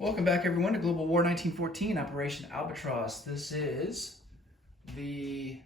Welcome back, everyone, to Global War 1914, Operation Albatross. This is the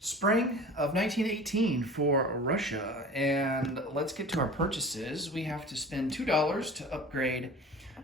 spring of 1918 for Russia, and let's get to our purchases. We have to spend $2 to upgrade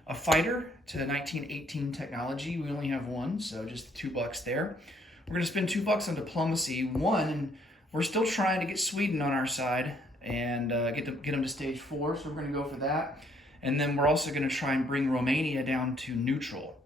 a fighter to 1918 technology. We only have one, so just $2 there. We're going to spend $2 on diplomacy. And we're still trying to get Sweden on our side and get them to stage 4, so we're going to go for that. And then we're also going to try and bring Romania down to neutral.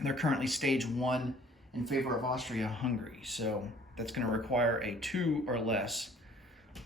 They're currently stage 1 in favor of Austria-Hungary. So that's going to require a 2 or less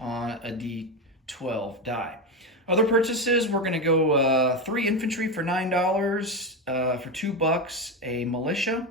on a D12 die. Other purchases, we're going to go 3 infantry for $9, for $2, a militia,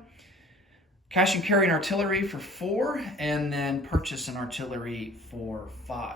cash and carry an artillery for 4, and then purchase an artillery for 5.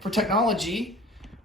For technology,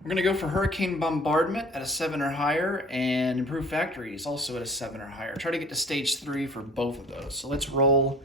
we're going to go for hurricane bombardment at a 7 or higher, and improved factories also at a 7 or higher. Try to get to stage 3 for both of those. So let's roll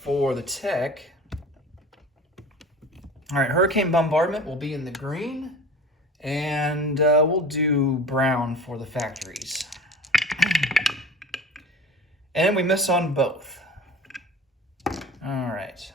for the tech. All right, hurricane bombardment will be in the green, and we'll do brown for the factories. And we miss on both. All right.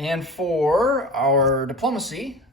And for our diplomacy,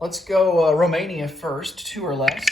let's go Romania first, 2 or less.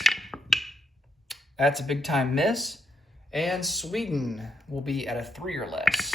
That's a big time miss. And Sweden will be at a 3 or less.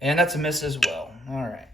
And that's a miss as well. All right.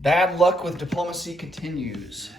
Bad luck with diplomacy continues.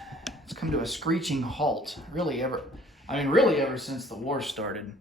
It's come to a screeching halt. Really ever since the war started.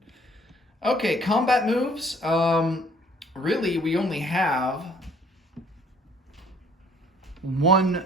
Okay, combat moves. Really, we only have one.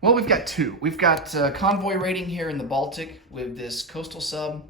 Well, we've got 2. We've got convoy raiding here in the Baltic with this coastal sub,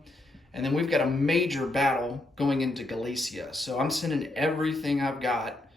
and then we've got a major battle going into Galicia. So I'm sending everything I've got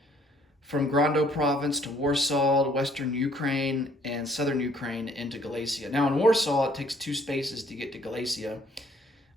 from Grando province to Warsaw, to western Ukraine, and southern Ukraine into Galicia. Now in Warsaw, it takes 2 spaces to get to Galicia,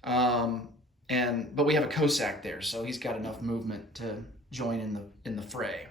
but we have a Cossack there, so he's got enough movement to join in the fray.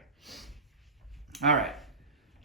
All right.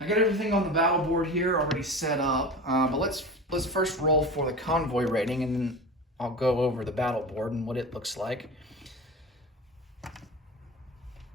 I got everything on the battle board here already set up, but let's first roll for the convoy rating, and then I'll go over the battle board and what it looks like.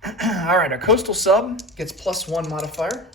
All right, our coastal sub gets +1 modifier,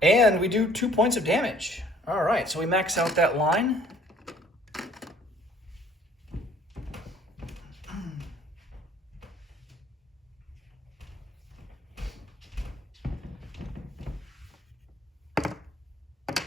and we do 2 points of damage. All right, so we max out that line.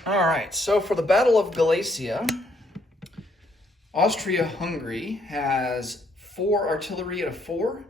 All right, so for the Battle of Galicia, Austria-Hungary has 4 artillery at a 4,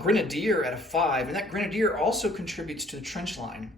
grenadier at a 5, and that grenadier also contributes to the trench line.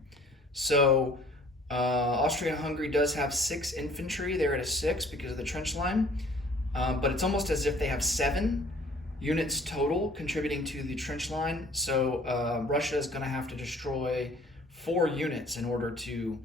So Austria-Hungary does have 6 infantry. They're at a 6 because of the trench line, but it's almost as if they have 7 units total contributing to the trench line. So Russia is going to have to destroy 4 units in order to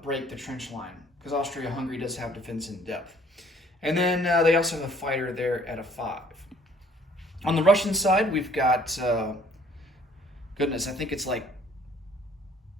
break the trench line, because Austria-Hungary does have defense in depth. And then they also have a fighter there at a 5. On the Russian side, we've got, goodness, I think it's like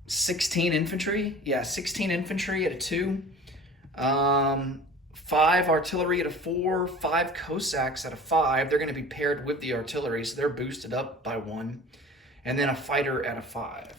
16 infantry. Yeah, 16 infantry at a 2. 5 artillery at a 4, 5 Cossacks at a 5. They're going to be paired with the artillery, so they're boosted up by 1. And then a fighter at a 5.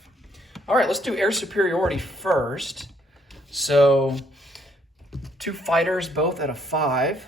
All right, let's do air superiority first. So 2 fighters, both at a 5.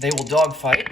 They will dogfight.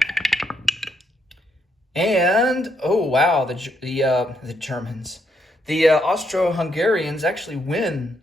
And, oh wow, the Germans. The Austro-Hungarians actually win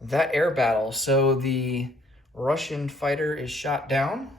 that air battle. So the Russian fighter is shot down.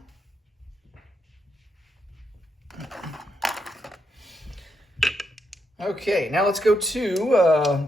Okay, now let's go to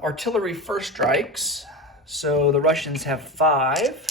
artillery first strikes. So the Russians have 5.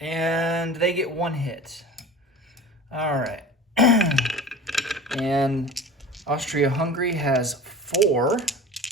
And they get 1 hit. All right. And Austria-Hungary has 4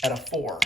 at a 4.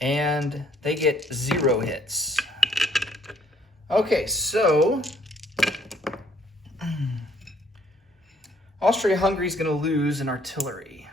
And they get 0 hits. Okay, so Austria-Hungary is going to lose in artillery.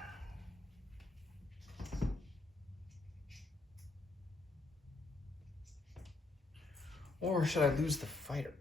Or should I lose the fighter?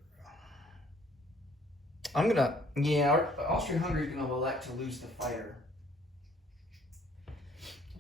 I'm going to, yeah, Austria-Hungary is going to elect to lose the fighter.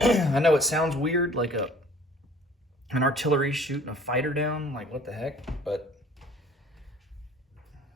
I know it sounds weird, like an artillery shooting a fighter down, like what the heck, but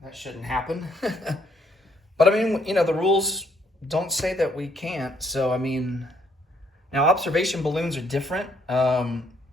that shouldn't happen. But I mean, you know, the rules don't say that we can't, so I mean, now observation balloons are different.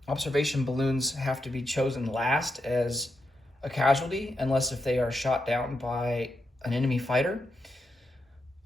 Observation balloons have to be chosen last as a casualty, unless if they are shot down by an enemy fighter.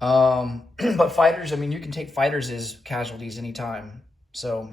But fighters, I mean, you can take fighters as casualties anytime. So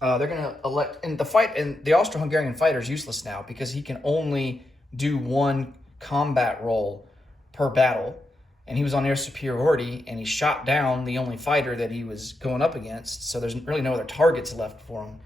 they're going to elect, and the Austro-Hungarian fighter is useless now because he can only do one combat role per battle. And he was on air superiority, and he shot down the only fighter that he was going up against. So there's really no other targets left for him.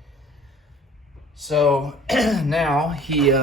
So now he's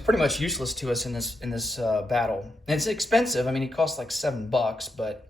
pretty much useless to us in this battle. And it's expensive. I mean, he costs like $7, but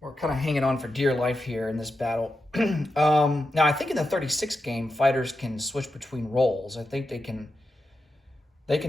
we're kind of hanging on for dear life here in this battle. Now, I think in the 36 game, fighters can switch between roles. I think they can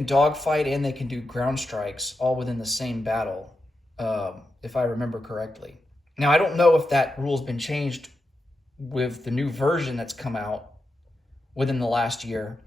dogfight and they can do ground strikes all within the same battle, if I remember correctly. Now, I don't know if that rule's been changed with the new version that's come out within the last year.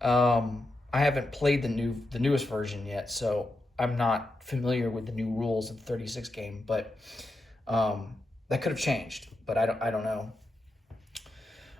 I haven't played the newest version yet, so I'm not familiar with the new rules of the 36 game, but that could have changed, but I don't know.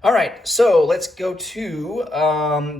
All right, so let's go to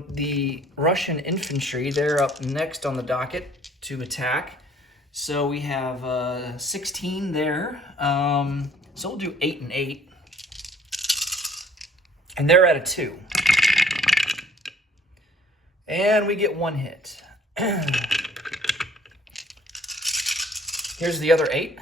the Russian infantry. They're up next on the docket to attack. So we have 16 there. So we'll do 8 and 8. And they're at a 2. And we get 1 hit. Here's the other 8.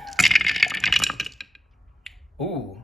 Ooh.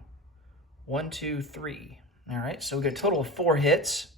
1, 2, 3. All right, so we get a total of 4 hits.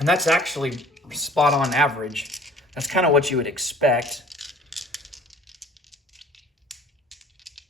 And that's actually spot on average. That's kind of what you would expect.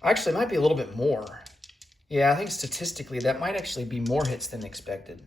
Actually, it might be a little bit more. Yeah, I think statistically that might actually be more hits than expected.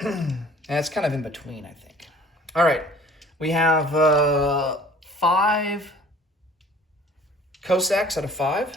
And it's kind of in between, I think. All right, we have 5 Cossacks out of 5.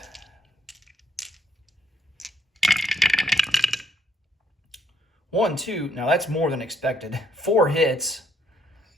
1, 2, now that's more than expected. 4 hits,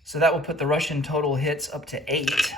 so that will put the Russian total hits up to 8.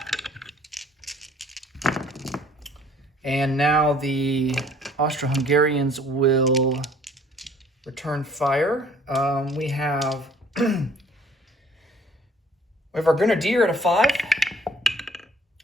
And now the Austro-Hungarians will return fire. We have our Grenadier at a 5.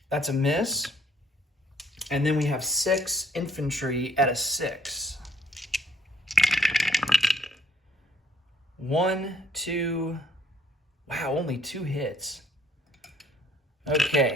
That's a miss. And then we have 6 infantry at a 6. 1, 2, wow, only 2 hits. Okay,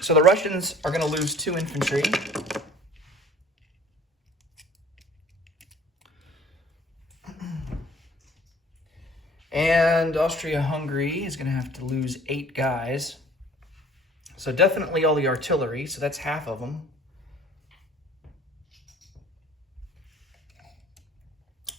so the Russians are going to lose 2 infantry. And Austria-Hungary is going to have to lose 8 guys. So definitely all the artillery, so that's half of them.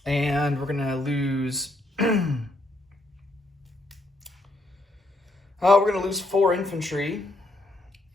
And we're going to lose... we're going to lose 4 infantry.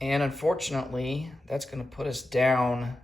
And unfortunately, that's going to put us down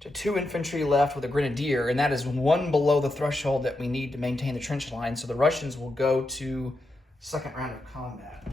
to 2 infantry left with a Grenadier. And that is 1 below the threshold that we need to maintain the trench line. So the Russians will go to second round of combat.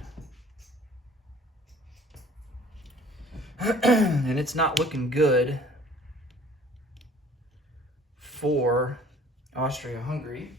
And it's not looking good for Austria-Hungary.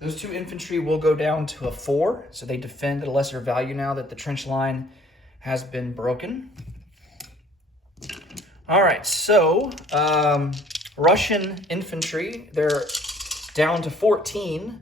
Those 2 infantry will go down to a 4, so they defend at a lesser value now that the trench line has been broken. All right, so Russian infantry, they're down to 14,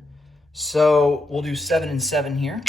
so we'll do 7 and 7 here.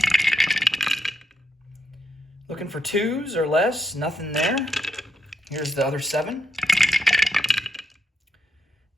Looking for 2s or less, nothing there. Here's the other 7.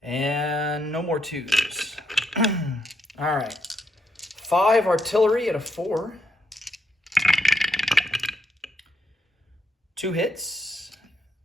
And no more 2s. All right. 5 artillery at a 4. 2 hits.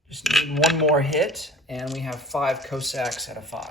Just need one more hit, and we have 5 Cossacks at a 5.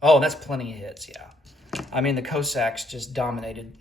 Oh, that's plenty of hits, yeah. I mean, the Cossacks just dominated.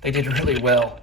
They did really well.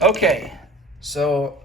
Okay, so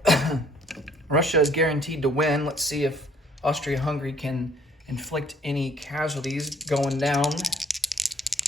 Russia is guaranteed to win. Let's see if Austria-Hungary can inflict any casualties going down.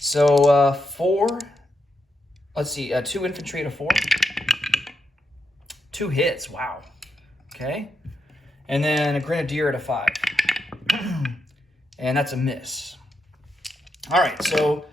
So 4, let's see, 2 infantry at a 4. 2 hits, wow. Okay, and then a grenadier at a 5. And that's a miss. All right, so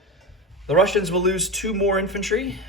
the Russians will lose 2 more infantry.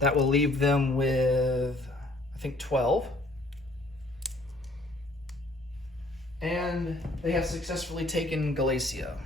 That will leave them with, I think, 12. And they have successfully taken Galicia.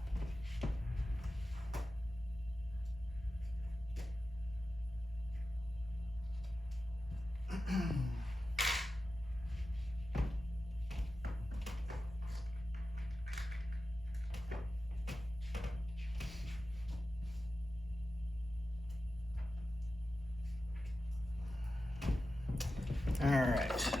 All right.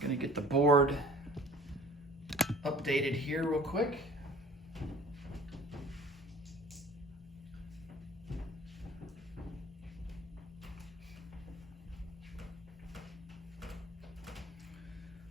Gonna get the board updated here real quick.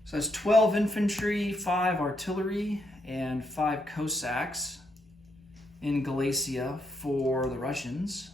So that's 12 infantry, 5 artillery, and 5 Cossacks in Galicia for the Russians.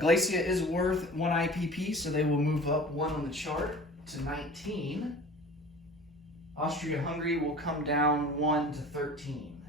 Galicia is worth 1 IPP, so they will move up 1 on the chart to 19. Austria-Hungary will come down 1 to 13.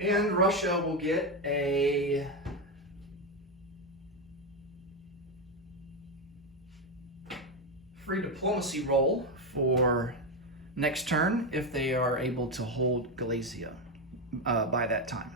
And Russia will get a free diplomacy roll for next turn if they are able to hold Galicia by that time.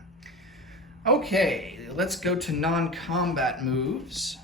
Okay, let's go to non-combat moves.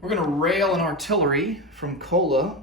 We're going to rail an artillery from Kola.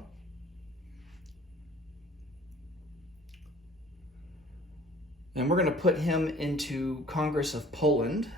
And we're going to put him into Congress of Poland.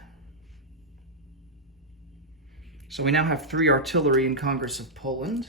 So we now have 3 artillery in Congress of Poland.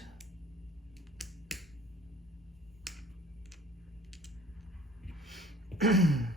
We're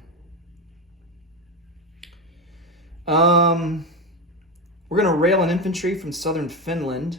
going to rail an infantry from southern Finland.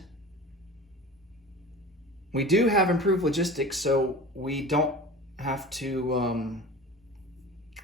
We do have improved logistics, so we don't have to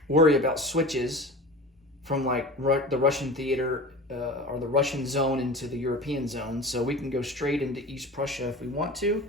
worry about switches from like the Russian theater or the Russian zone into the European zone. So we can go straight into East Prussia if we want to.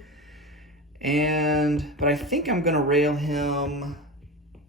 But I think I'm gonna rail him.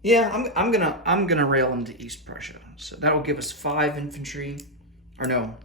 Yeah, I'm gonna rail him to East Prussia. So that will give us 5 infantry. Or no.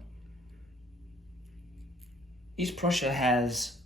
East Prussia has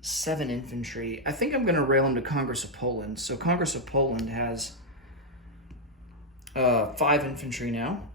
7 infantry. I think I'm gonna rail him to Congress of Poland. So Congress of Poland has 5 infantry now.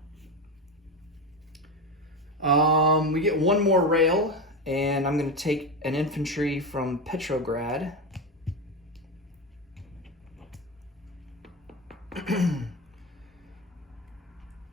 We get 1 more rail, and I'm going to take an infantry from Petrograd.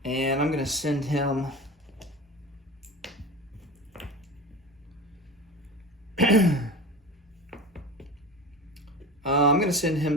And I'm going to send him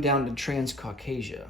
down to Transcaucasia.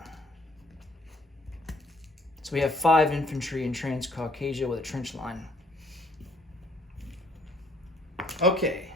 So we have 5 infantry in Transcaucasia with a trench line. Okay.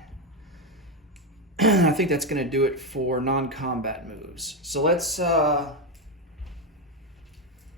I think that's going to do it for non-combat moves. So let's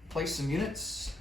place some units.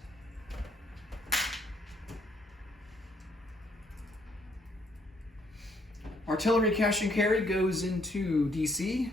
Artillery cash and carry goes into DC.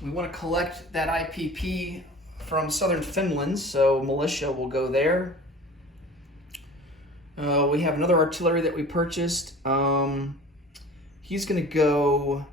We want to collect that IPP from southern Finland, so militia will go there. We have another artillery that we purchased. He's going to go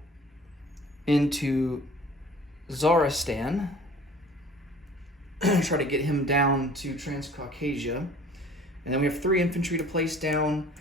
into Zaristan. Try to get him down to Transcaucasia. And then we have 3 infantry to place down.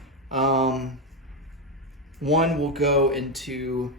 One will go into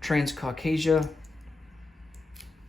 Transcaucasia,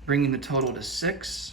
bringing the total to 6.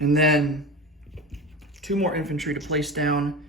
And then 2 more infantry to place down.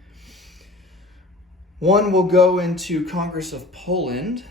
One will go into Congress of Poland.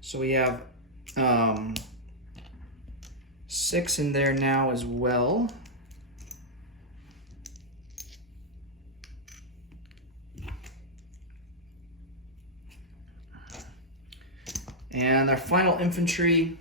So we have 6 in there now as well. And our final infantry,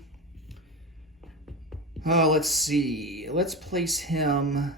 let's see. Let's place him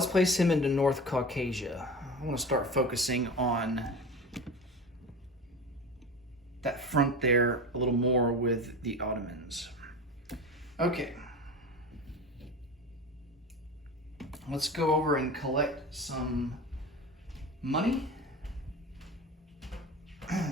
let's place him into North Caucasia. I want to start focusing on that front there a little more with the Ottomans. Okay. Let's go over and collect some money.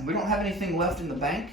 We don't have anything left in the bank.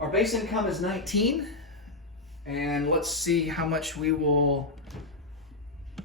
Our base income is 19, and let's see how much we will,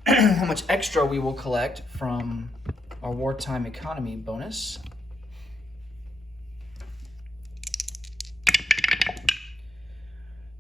how much extra we will collect from our wartime economy bonus.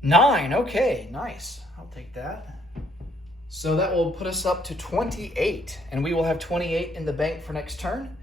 Nine, okay, nice. I'll take that. So that will put us up to 28, and we will have 28 in the bank for next turn.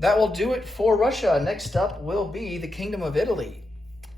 That will do it for Russia. Next up will be the Kingdom of Italy.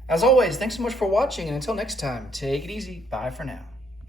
As always, thanks so much for watching, and until next time, take it easy. Bye for now.